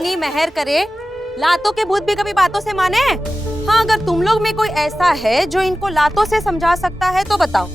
भवानी मेहर करे, लातों के भूत भी कभी बातों से माने? हाँ, अगर तुम लोग में कोई ऐसा है जो इनको लातों से समझा सकता है तो बताओ।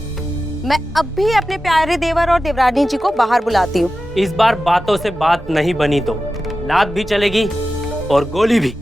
मैं अब भी अपने प्यारे देवर और देवरानी जी को बाहर बुलाती हूँ। इस बार बातों से बात नहीं बनी तो लात भी चलेगी और गोली भी।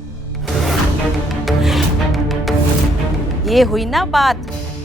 ये हुई ना बात।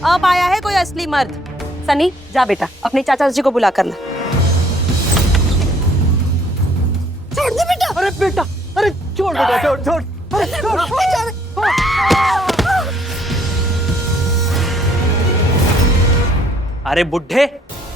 अब आया है कोई असली मर्द। सनी, जा बेटा अपने चाचा जी को बुला कर ला। छोड़ दे बेटा। अरे बेटा, अरे छोड़ बेटा, छोड़ छोड़, अरे छोड़। अरे बुढ़े,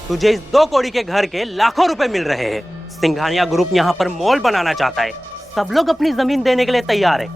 तुझे इस 2 कौड़ी के घर के लाखों रुपए मिल रहे हैं। सिंघानिया ग्रुप यहाँ पर मॉल बनाना चाहता है। सब लोग अपनी जमीन देने के लिए तैयार है।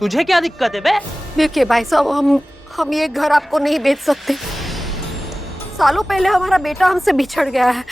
तुझे क्या दिक्कत है बे? देखिए भाई साहब, हम ये घर आपको नहीं बेच सकते। सालों पहले हमारा बेटा हमसे बिछड़ गया है।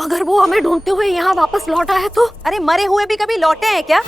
अगर वो हमें ढूंढते हुए यहाँ वापस लौटा है तो? अरे मरे हुए भी कभी लौटे हैं क्या?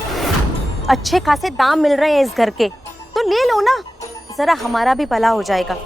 अच्छे खासे दाम मिल रहे हैं इस घर के, तो ले लो ना, जरा हमारा भी भला हो जाएगा।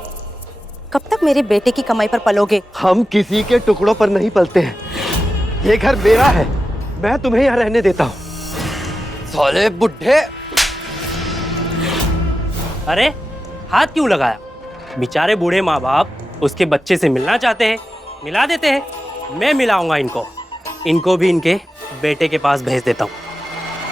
कब तक मेरे बेटे की कमाई पर पलोगे? हम किसी के टुकड़ों पर नहीं पलते हैं। ये घर मेरा है, मैं तुम्हें यहाँ रहने देता हूँ। साले बुढ़े! अरे हाथ क्यों लगाया? बेचारे बूढ़े माँ बाप उसके बच्चे से मिलना चाहते हैं, मिला देते हैं। मैं मिलाऊंगा इनको भी इनके बेटे के पास भेज देता हूँ।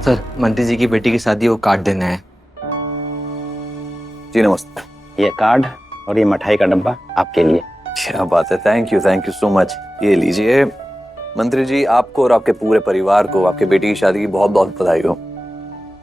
सर, मंत्री जी की बेटी की शादी को कार्ड देना है। जी नमस्ते। ये कार्ड और ये मिठाई का डब्बा आपके लिए। क्या बात है, थैंक यू सो मच। ये लीजिए। मंत्री जी, आपको और आपके पूरे परिवार को आपके बेटी की शादी की बहुत बहुत बधाई हो।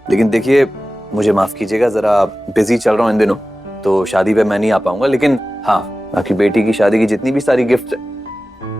लेकिन देखिए, मुझे माफ कीजिएगा, जरा बिजी चल रहा हूँ इन दिनों, तो शादी पे मैं नहीं आ पाऊंगा। लेकिन हाँ, आपकी बेटी की शादी की जितनी भी सारी गिफ्ट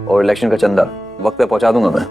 और इलेक्शन का चंदा वक्त पे पहुंचा दूंगा मैं।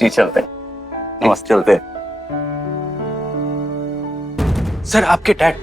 जी चलते हैं। नमस्ते। चलते हैं। सर, आपके डैड।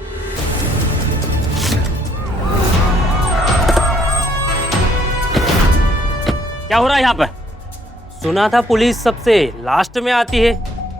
क्या हो रहा है यहाँ पर? सुना था पुलिस सबसे लास्ट में आती है,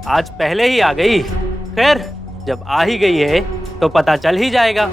आज पहले ही आ गई। खैर, जब आ ही गई है तो पता चल ही जाएगा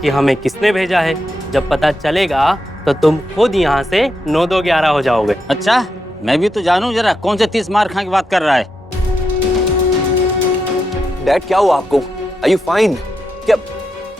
कि हमें किसने भेजा है। जब पता चलेगा तो तुम खुद यहाँ से 9-2-11 हो जाओगे। अच्छा, मैं भी तो जानूं जरा कौन से 30 मार खा की बात कर रहा है। डैड, क्या हुआ आपको? Are you fine? क्या?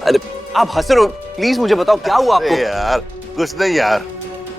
अरे आप हंस रहे हो, प्लीज मुझे बताओ क्या हुआ आपको? यार कुछ नहीं यार,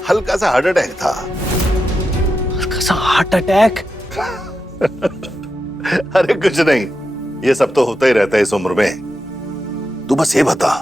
हल्का सा हार्ट अटैक था। हल्का सा हार्ट अटैक? अरे कुछ नहीं, ये सब तो होता ही रहता है इस उम्र में। तू बस ये बता,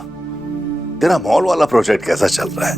तेरा मॉल वाला प्रोजेक्ट कैसा चल रहा है?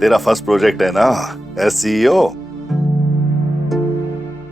तेरा फर्स्ट प्रोजेक्ट है ना as CEO।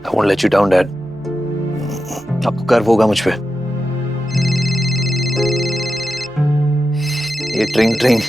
I won't let you down, Dad. आपको गर्व होगा मुझ पे। ये ट्रिंग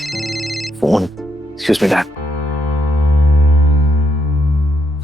phone. Excuse me dad.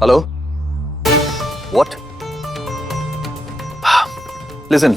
Hello, what? Listen,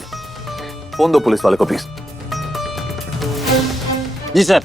phone दो पुलिस वाले को प्लीज। Ji sir.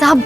साहब,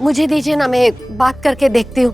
मुझे दीजिए ना, मैं बात करके देखती हूँ।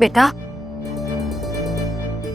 बेटा,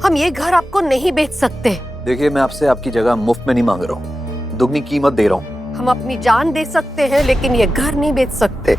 हम ये घर आपको नहीं बेच सकते। देखिए, मैं आपसे आपकी जगह मुफ्त में नहीं मांग रहा हूँ, दुगनी कीमत दे रहा हूँ। हम अपनी जान दे सकते हैं लेकिन ये घर नहीं बेच सकते।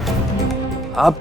आप,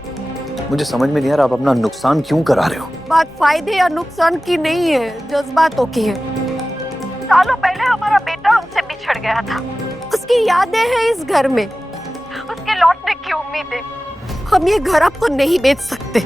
मुझे समझ में नहीं आ रहा, आप अपना नुकसान क्यों करा रहे हो? बात फायदे या नुकसान की नहीं है, जज्बातों की है। सालों पहले हमारा बेटा हमसे बिछड़ गया था, उसकी यादें हैं इस घर में, उसके लौटने की उम्मीद है। हम ये घर आपको नहीं बेच सकते।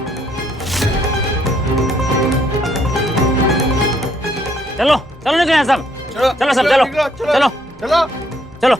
चलो चलो निकले यहाँ सब। चलो सब, चलो चलो चलो।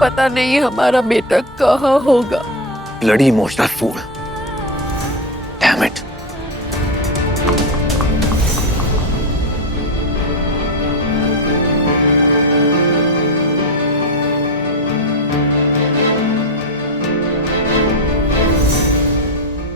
पता नहीं हमारा बेटा कहाँ होगा, bloody emotional fool. Damn it.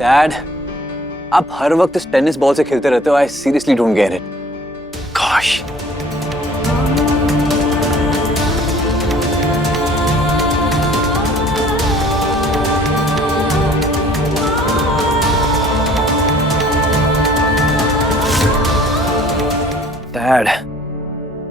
Dad, आप हर वक्त इस टेनिस बॉल से खेलते रहते हो. I seriously don't get it. Gosh. Dad,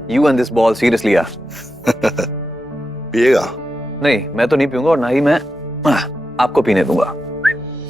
you and this ball seriously यार. पिएगा? नहीं, मैं तो नहीं पीऊंगा और ना ही मैं आपको पीने दूंगा.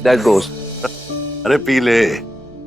That goes. अरे पी ले,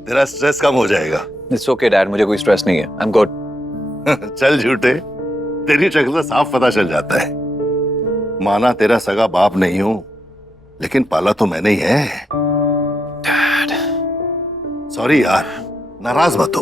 तेरा स्ट्रेस कम हो जाएगा. It's okay, Dad. मुझे कोई स्ट्रेस नहीं है. I'm good. चल झूठे, तेरी शक्ल से साफ पता चल जाता है. माना तेरा सगा बाप नहीं हूं, लेकिन पाला तो मैंने ही है. Dad. सॉरी यार, नाराज मत हो.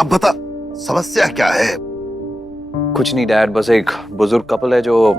अब बता, समस्या क्या है? कुछ नहीं डैड, बस एक बुजुर्ग कपल है जो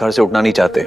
घर से उठना नहीं चाहते,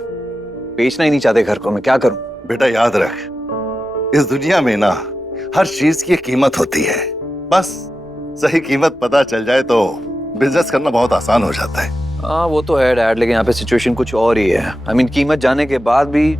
बेचना ही नहीं चाहते घर को. मैं क्या करूं? बेटा याद रख, इस दुनिया में ना हर चीज की एक कीमत होती है. बस सही कीमत पता चल जाए तो बिजनेस करना बहुत आसान हो जाता है. हाँ वो तो है डैड, लेकिन यहाँ पे सिचुएशन कुछ और ही है. आई मीन कीमत जाने के बाद भी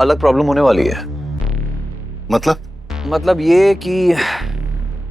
अलग प्रॉब्लम होने वाली है. मतलब ये कि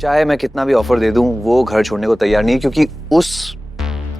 चाहे मैं कितना भी ऑफर दे दूं, वो घर छोड़ने को तैयार नहीं है, क्योंकि उस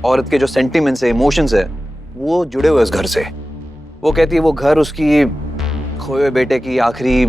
औरत के जो सेंटिमेंट्स है, इमोशंस है, वो जुड़े हुए उस घर से. वो कहती है वो घर उसकी खोए हुए बेटे की आखिरी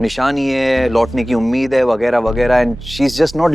निशानी है, लौटने की उम्मीद है, वगैरह वगैरह. And she is just not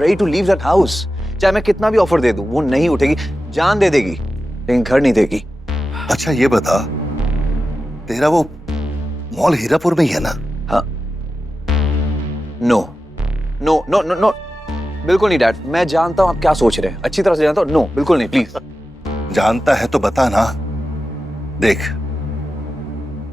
ready to leave that house. चाहे मैं कितना भी ऑफर दे दूं, वो नहीं उठेगी. जान दे देगी लेकिन घर नहीं देगी. अच्छा ये बता, तेरा वो मॉल हीरापुर में ही है ना? हाँ. No no no no no, बिल्कुल नहीं डैड. मैं जानता हूं आप क्या सोच रहे हैं, अच्छी तरह से जानता हूं. नो बिल्कुल नहीं, प्लीज. जानता है तो बता ना. देख,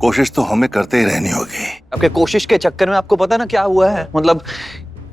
कोशिश तो हमें करते ही रहनी होगी. आपके कोशिश के चक्कर में आपको पता ना क्या हुआ है. मतलब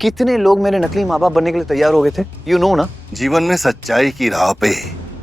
कितने लोग मेरे नकली माँ बाप बनने के लिए तैयार हो गए थे. यू नो ना. जीवन में सच्चाई की राह पे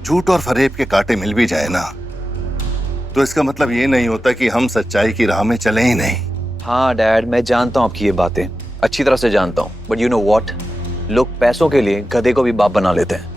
झूठ और फरेब के कांटे मिल भी जाए ना, तो इसका मतलब ये नहीं होता कि हम सच्चाई की राह में चले ही नहीं. हाँ डैड, मैं जानता हूँ आपकी ये बातें, अच्छी तरह से जानता हूँ. बट यू नो व्हाट, लोग पैसों के लिए गधे को भी बाप बना लेते हैं.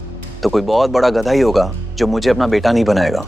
तो कोई बहुत बड़ा गधा ही होगा जो मुझे अपना बेटा नहीं बनाएगा.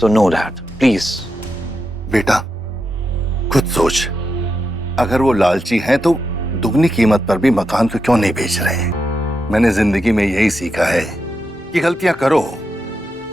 So no dad, please. बेटा खुद सोच, अगर वो लालची हैं तो दुगनी कीमत पर भी मकान को क्यों नहीं बेच रहे हैं? मैंने जिंदगी में यही सीखा है कि गलतियां करो,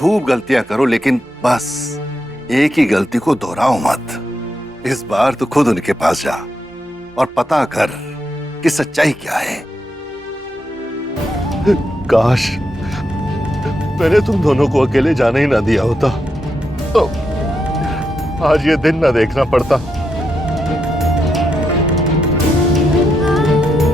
खूब गलतियां करो, लेकिन बस एक ही गलती को दोहराओ मत. इस बार तो खुद उनके पास जा और पता कर कि सच्चाई क्या है. काश मैंने तुम दोनों को अकेले जाने ही ना दिया होता, तो आज ये दिन ना देखना पड़ता.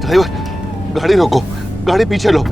ड्राइवर, गाड़ी रोको, गाड़ी पीछे लो.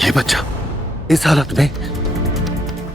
ये बच्चा इस हालत में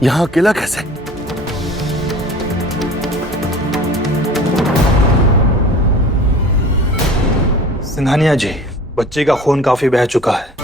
यहां अकेला कैसे? सिंघानिया जी, बच्चे का खून काफी बह चुका है.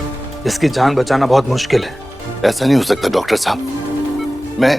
इसकी जान बचाना बहुत मुश्किल है. ऐसा नहीं हो सकता डॉक्टर साहब. मैं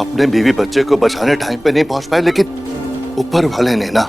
अपने बीवी बच्चे को बचाने टाइम पे नहीं पहुंच पाया, लेकिन ऊपर वाले ने ना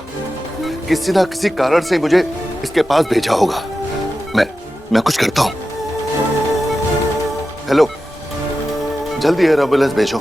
किसी कारण से मुझे इसके पास भेजा होगा. मैं कुछ करता हूं. हेलो, जल्दी एयर एम्बुलेंस भेजो.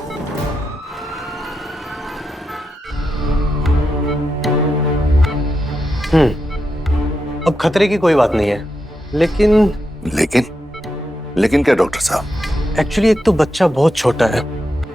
अब खतरे की कोई बात नहीं है, लेकिन लेकिन क्या डॉक्टर साहब? एक्चुअली एक तो बच्चा बहुत छोटा है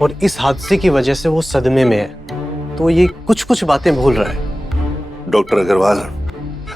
और इस हादसे की वजह से वो सदमे में है, तो ये कुछ बातें भूल रहा है. डॉक्टर अग्रवाल,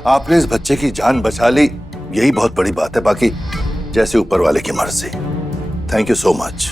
आपने इस बच्चे की जान बचा ली, यही बहुत बड़ी बात है. बाकी जैसे ऊपर वाले की मर्जी. Thank you so much.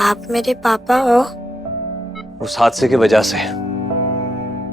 आप मेरे पापा हो? उस हादसे की वजह से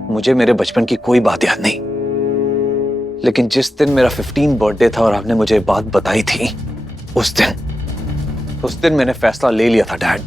मुझे मेरे बचपन की कोई बात याद नहीं, लेकिन जिस दिन मेरा 15 बर्थडे था और आपने मुझे बात बताई थी, उस दिन मैंने फैसला ले लिया था डैड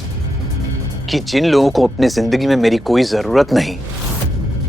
कि जिन लोगों को अपने जिंदगी में मेरी कोई जरूरत नहीं,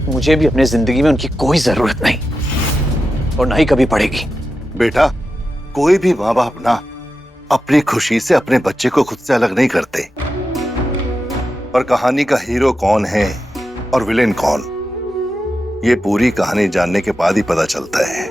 मुझे भी अपनी जिंदगी में उनकी कोई जरूरत नहीं और ना ही कभी पड़ेगी। बेटा, कोई भी माँ बाप ना अपनी खुशी से अपने बच्चे को खुद से अलग नहीं करते, पर कहानी का हीरो कौन है और विलेन कौन, ये पूरी कहानी जानने के बाद ही पता चलता है।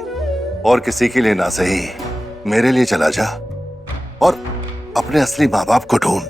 और किसी के लिए ना सही, मेरे लिए चला जा और अपने असली माँ बाप को ढूंढ।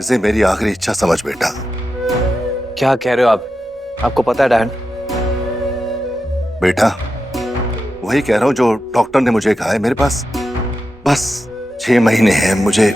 इसे मेरी आखिरी इच्छा समझ बेटा। क्या कह रहे हो आप? आपको पता है डैड? बेटा, वही कह रहा हूं जो डॉक्टर ने मुझे कहा है। मेरे पास बस 6 महीने हैं, मुझे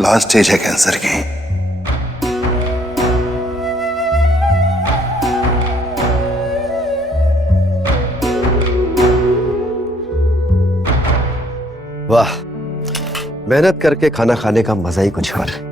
लास्ट स्टेज है कैंसर की। वाह, मेहनत करके खाना खाने का मजा ही कुछ और है।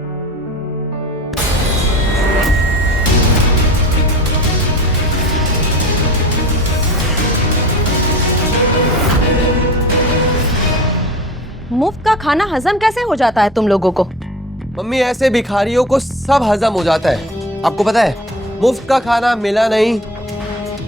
मुफ्त का खाना हजम कैसे हो जाता है तुम लोगों को? मम्मी, ऐसे भिखारियों को सब हजम हो जाता है। आपको पता है, मुफ्त का खाना मिला नहीं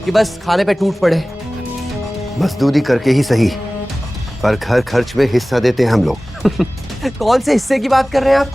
कि बस खाने पे टूट पड़े। मजदूरी करके ही सही, पर घर खर्च में हिस्सा देते हैं हम लोग। कौन से हिस्से की बात कर रहे हैं आप?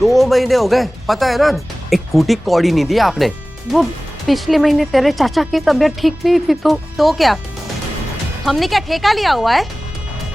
2 महीने हो गए, पता है ना, एक फूटी कौड़ी नहीं दी आपने। वो पिछले महीने तेरे चाचा की तबीयत ठीक नहीं थी तो क्या हमने क्या ठेका लिया हुआ है?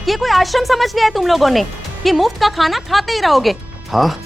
ये कोई आश्रम समझ लिया है तुम लोगों ने कि मुफ्त का खाना खाते ही रहोगे? हाँ,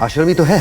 आश्रम ही तो है,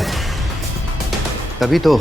तभी तो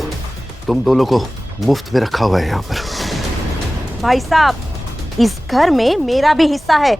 तुम दोनों को मुफ्त में रखा हुआ है यहाँ पर। भाई साहब, इस घर में मेरा भी हिस्सा है।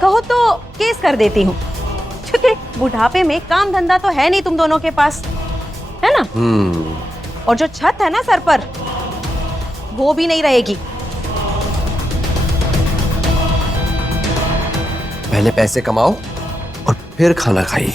कहो तो केस कर देती हूँ, क्योंकि बुढ़ापे में काम धंधा तो है नहीं तुम दोनों के पास, है ना? और जो छत है ना सर पर, वो भी नहीं रहेगी। पहले पैसे कमाओ और फिर खाना खाइए।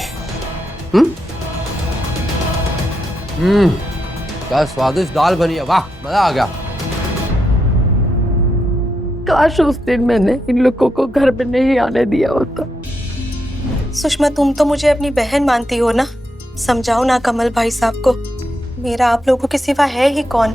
क्या स्वादिष्ट दाल बनी है, वाह, मजा आ गया। काश उस दिन मैंने इन लोगों को घर में नहीं आने दिया होता। सुषमा, तुम तो मुझे अपनी बहन मानती हो ना, समझाओ ना कमल भाई साहब को, मेरा आप लोगों के सिवा है ही कौन?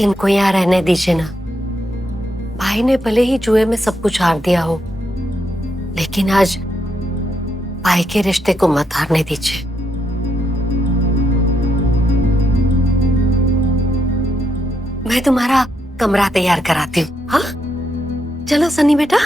इनको यहाँ रहने दीजिए ना। भाई ने भले ही जुए में सब कुछ हार दिया हो, लेकिन आज भाई के रिश्ते को मत हारने दीजिए। मैं तुम्हारा कमरा तैयार कराती हूँ। हाँ, चलो सनी बेटा,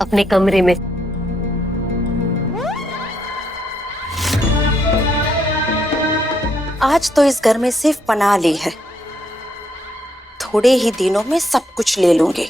अपने कमरे में। आज तो इस घर में सिर्फ पनाह ली है, थोड़े ही दिनों में सब कुछ ले लूंगी।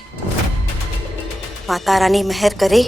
माता रानी मेहर करे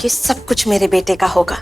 कि सब कुछ मेरे बेटे का होगा,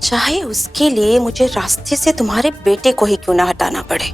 चाहे उसके लिए मुझे रास्ते से तुम्हारे बेटे को ही क्यों ना हटाना पड़े।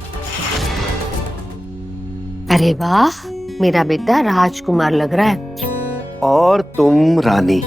अरे वाह, मेरा बेटा राजकुमार लग रहा है। और तुम रानी।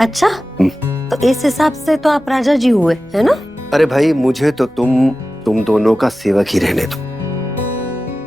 अच्छा, तो इस हिसाब से तो आप राजा जी हुए, है ना? अरे भाई, मुझे तो तुम दोनों का सेवक ही रहने दो,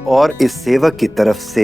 और इस सेवक की तरफ से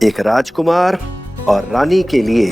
एक राजकुमार और रानी के लिए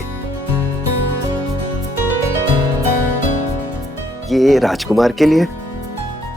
ये राजकुमार के लिए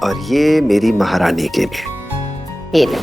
और ये मेरी महारानी के लिए। ये ले।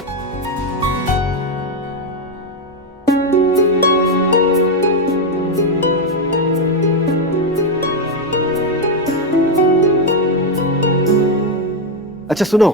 अच्छा सुनो,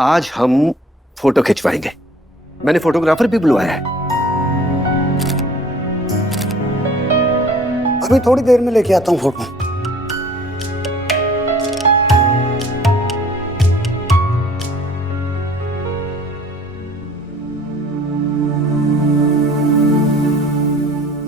आज हम फोटो खिंचवाएंगे। मैंने फोटोग्राफर भी बुलवाया है। अभी थोड़ी देर में लेके आता हूँ फोटो।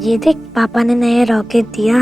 ये देख, पापा ने नया रॉकेट दिया।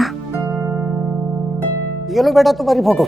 ये लो बेटा तुम्हारी फोटो।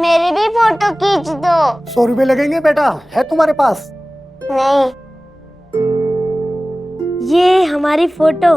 मेरी भी फोटो खींच दो। 100 रुपए लगेंगे बेटा, है तुम्हारे पास? नहीं, ये हमारी फोटो।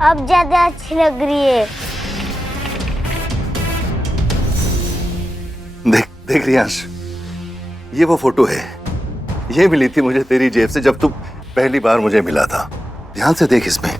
अब ज्यादा अच्छी लग रही है। देख देख रियांश, ये वो फोटो है। ये मिली थी मुझे तेरी जेब से जब तू पहली बार मुझे मिला था। ध्यान से देख इसमें,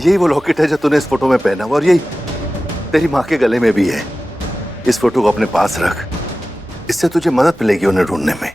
यही वो लॉकेट है जो तूने इस फोटो में पहना हुआ और यही तेरी माँ के गले में भी है। इस फोटो को अपने पास रख, इससे तुझे मदद मिलेगी उन्हें ढूंढने में।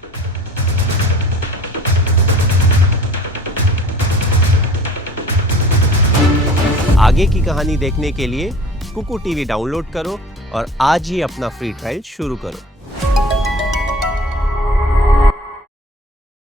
आगे की कहानी देखने के लिए कुकू टीवी डाउनलोड करो और आज ही अपना फ्री ट्रायल शुरू करो।